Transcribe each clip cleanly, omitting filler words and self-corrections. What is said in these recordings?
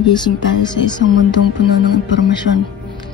gumigising tayo sa isang mundong puno ng impormasyon.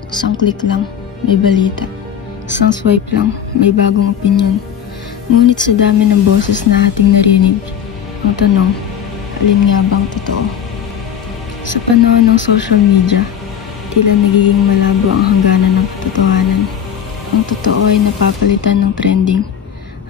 Isang click lang, may balita. Isang swipe lang, may bagong opinyon. Ngunit sa dami ng boses na ating narinig, ang tanong, alin nga bang totoo? Sa panahon ng social media, tila nagiging malabo ang hangganan ng katotohanan. Ang totoo ay napapalitan ng trending,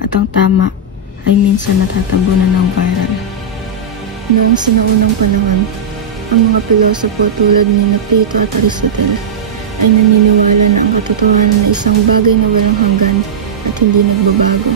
at ang tama ay minsan natatabunan ng viral. Noong sinaunang panahon, ang mga pilosopo tulad ni Plato at Aristotle ay naniniwala na ang katotohanan ay isang bagay na walang hanggan at hindi nagbabago.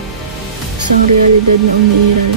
Isang realidad na umiiral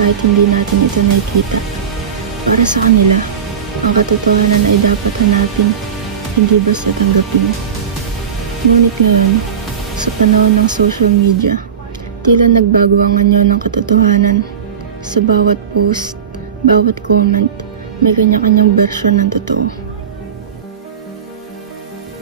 kahit hindi natin ito nakikita. Para sa kanila, ang katotohanan ay dapat hanapin, hindi basta tanggapin. Ngunit ngayon, sa panahon ng social media, tila nagbago ang anyo ng katotohanan. Sa bawat post, bawat comment, may kanya-kanyang bersyon ng totoo.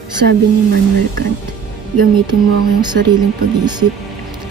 Sabi ni Immanuel Kant, gamitin mo ang iyong sariling pag-iisip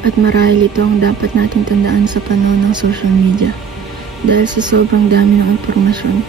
at marahil ito ang dapat nating tandaan sa panahon ng social media. Dahil sa sobrang dami ng impormasyon,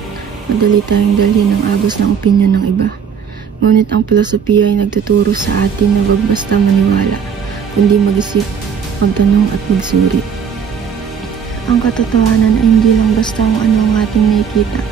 madali tayong dalhin ng agos ng opinyon ng iba. Ngunit ang filosofiya ay nagtuturo sa atin na huwag basta maniwala, kundi mag-isip, magtanong at magsuri. Ang katotohanan ay hindi lang basta ang ano ang ating nakikita,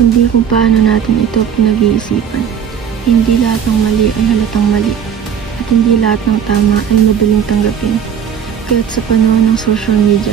kundi kung paano natin ito pinag-iisipan. Hindi lahat ng mali ay halatang mali, at hindi lahat ng tama ay madaling tanggapin. Kaya't sa panahon ng social media,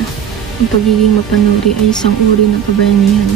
ang pagiging mapanuri ay isang uri ng kabayanihan.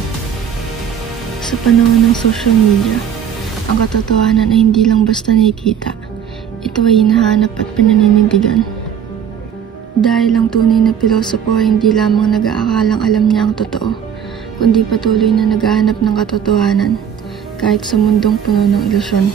Sa panahon ng social media, ang katotohanan ay hindi lang basta nakikita, ito ay hinahanap at pinaninindigan. Dahil ang tunay na pilosopo ay hindi lamang nag-aakalang alam niya ang totoo, kundi patuloy na naghahanap ng katotohanan, kahit sa mundong puno ng ilusyon.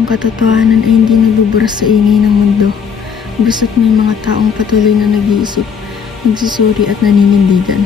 Ang katotohanan ay hindi nagbuburas sa ingay ng mundo, basta't may mga taong patuloy na nag-iisip, nagsusuri at naninindigan.